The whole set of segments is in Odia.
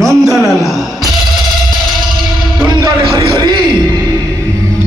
নন্দলালা তুঙ্গারে হরি হরি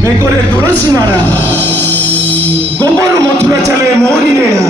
বেকরে তুলসী মারা গোবর মথুরা চালে মোহনী নেয়া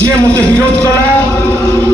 যে মতে বিরোধ কলা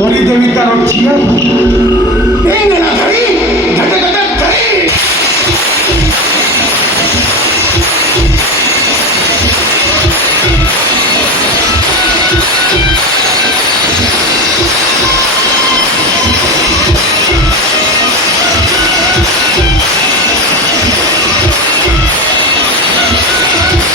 করিদেবী তার ঠিয়া এই নেলা ধরি ধরে ধরে ধরি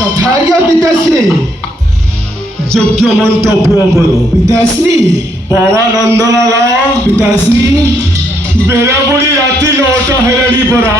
তথায় পিতাশ্রী যোগ্য মন্তব্য বলো পিতাশ্রী বাবা নন্দলালা পিতাশ্রী বেড়াবুড়ি রাতি 9টা হেলানি পরা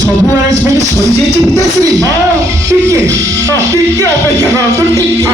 ସବୁ ଆରେଞ୍ଜମେଣ୍ଟ ସରିଯାଇଛି ପିତାଶ୍ରୀ ଟିକେ ଅପେକ୍ଷା କରନ୍ତୁ ଟିକେ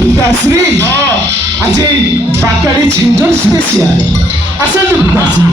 ପିତାଶ୍ରୀ ଆଜି ବାକାରୀ ଝିଞ୍ଜର ସ୍ପେସିଆଲ ଆସନ୍ତୁ ପିତାଶ୍ରୀ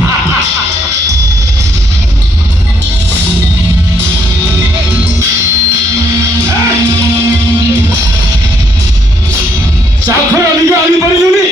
ଚାଖର ନିଜ ଆଣିପାରିଲୁନି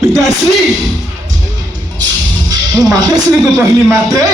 ପିତାଶ୍ରୀ ମୁଁ ମାତାଶ୍ରୀଙ୍କୁ କହିଲି ମାତେ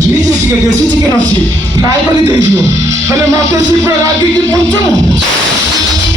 ଫ୍ରିଜରେ ଟିକେ ଦେଶୀ ଚିକେନ ଅଛି ଫ୍ରାଏ କରି ଦେଇଦିଅ ହେଲେ ମାତାଶ୍ରୀ ପୁରା ରାଗିକି ପଞ୍ଚମ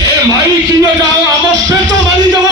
ଏ ମାଇ କିଲୋଟା ଆମ ପେଟ ମାରିଦେବ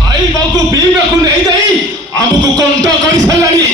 ଖାଇବାକୁ ପିଇବାକୁ ନେଇ ଦେଇ ଆମକୁ କଣ୍ଟ କରିସାରିଲାଣି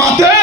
ମାତେ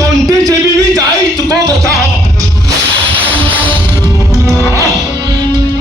ତଣ୍ଟି ଯେବି ଯାଇ ତୁମ କଥା ହବ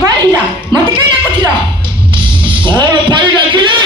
କହିଲା ମତେ କାଇଁ ଡାକୁଥିଲ କଣ ପାଇଁ ଡାକିଲି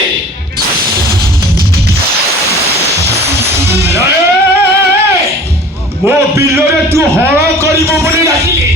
ମୋ ବିଲରେ ତୁ ହଳ କରିବୁ ବୋଲି ଡାକିଲି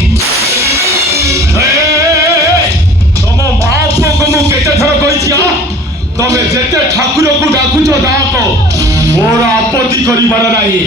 ତମ ମା ପୁଅକୁ ମୁଁ କେତେ ଥର କହିଛି ତମେ ଯେତେ ଠାକୁରକୁ ଡାକୁଛ ଡାକ ମୋର ଆପତ୍ତି କରିବାର ନାହିଁ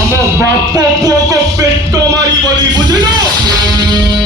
ଆମ ବାପ ପୁଅକୁ ପେଟ ମାରିବନି ବୁଝିଲ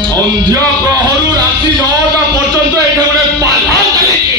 ସନ୍ଧ୍ୟା ପ୍ରହରୁ ରାତି 9ଟା ପର୍ଯ୍ୟନ୍ତ ଏଠି ଗୋଟେ ପାଲା ଚାଲିଛି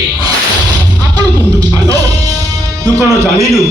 ଆପଣ କୁହନ୍ତୁ ଆଲୋ ତୁ କଣ ଜାଣିନୁ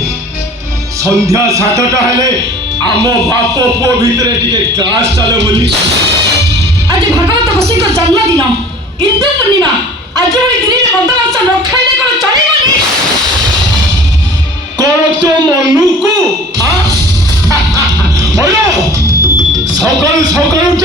ସନ୍ଧ୍ୟା 7ଟା ହେଲେ ଆମ ବାପ ପୁଅ ଭିତରେ ଟିକେ କ୍ଲାସ ଚାଲେ ବୋଲି ଆଜି ଭଗବତ ବସୀଙ୍କ ଜନ୍ମଦିନ ଇନ୍ଦୁ ପୂର୍ଣ୍ଣିମା ଆଜି ଭଳି ଦିନରେ ବନ୍ଦମାସ ନ ଖାଇଲେ କଣ ଚଳିବନି କଣ ତୋ ମନୁକୁ ସକାଳୁ ସକାଳୁ ତ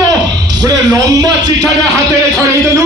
ଗୋଟେ ଲମ୍ବା ଚିଠାଟା ହାତରେ ଛଡ଼େଇଦେଲୁ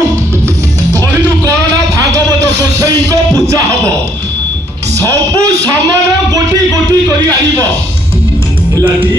କହିଲୁ କଣ ଭାଗବତ ଗୋସାଇଙ୍କ ପୂଜା ହବ ସବୁ ସମାନ ଗୋଟି ଗୋଟି କରି ଆଣିବ ହେଲାଟି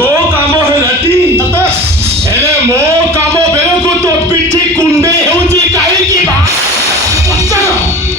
ତୋ କାମ ହେଲାଟି ହେଲେ ମୋ କାମ ବେଳକୁ ତୋ ପିଠି କୁଣ୍ଡେଇ ହେଉଛି କାହିଁକି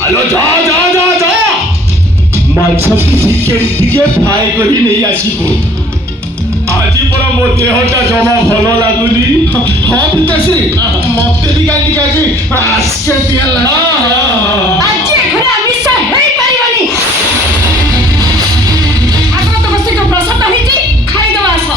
ଆଲୋ ଯା ଯା ଯା ଯା ମାଛ ଚିକେନ ଟିକେ ଫ୍ରାଏ କରି ନେଇ ଆସିବୁ ଆଜି ପରା ମୋ ଦେହଟା ଜମା ଭଲ ଲାଗୁନି ହଁ ପିତାଶ୍ରୀ ମତେ ବି କାହିଁକି ଆଜି ଆସ୍କେଟିଆ ଆଜି ଘରେ ଆମିଷ ହେଇପାରିବନି ଭାଗବତ ବସୀଙ୍କ ପ୍ରସାଦ ହେଇଛି ଖାଇଦବା ଆସ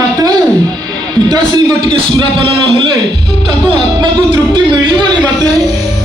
ମାତେ ପିତାଶ୍ରୀଙ୍କ ଟିକେ ସୁରାପାନ ନହେଲେ ତାଙ୍କ ଆତ୍ମାକୁ ତୃପ୍ତି ମିଳିବନି ମାତେ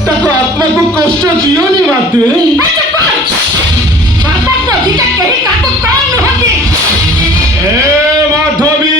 ତାଙ୍କ ଆତ୍ମାକୁ କଷ୍ଟ ଦିଅନି ମାତେ ମାଧବୀ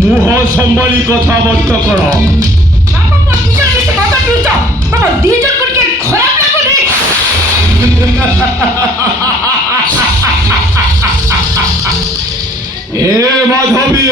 ମୁହ ସମ୍ଭାଳି କଥାବାର୍ତ୍ତା କର ଏ ମାଧବୀ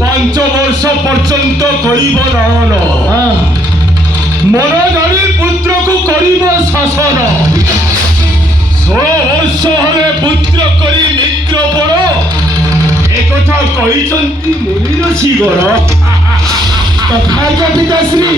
5 ବର୍ଷ ପର୍ଯ୍ୟନ୍ତ କହିବ ନହଲ ମନ ଜାଣି ପୁତ୍ରକୁ କରିବ ଶାସନ। 16 ବର୍ଷ ହେଲେ ପୁତ୍ର କରି ମିତ୍ର ପର, ଏକଥା କହିଛନ୍ତି ମୁନିର ଶିଗର। ତଥାଗତ ପିତାଶ୍ରୀ,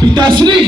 ପିତାଶ୍ରୀ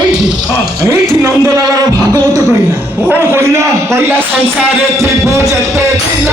ଏଇଠି ନନ୍ଦଲାଲର ଭାଗବତ କହିଲା। କଣ କହିଲା? କହିଲା ସଂସାରରେ ଥିବୁ ଯେତେ ଦିନ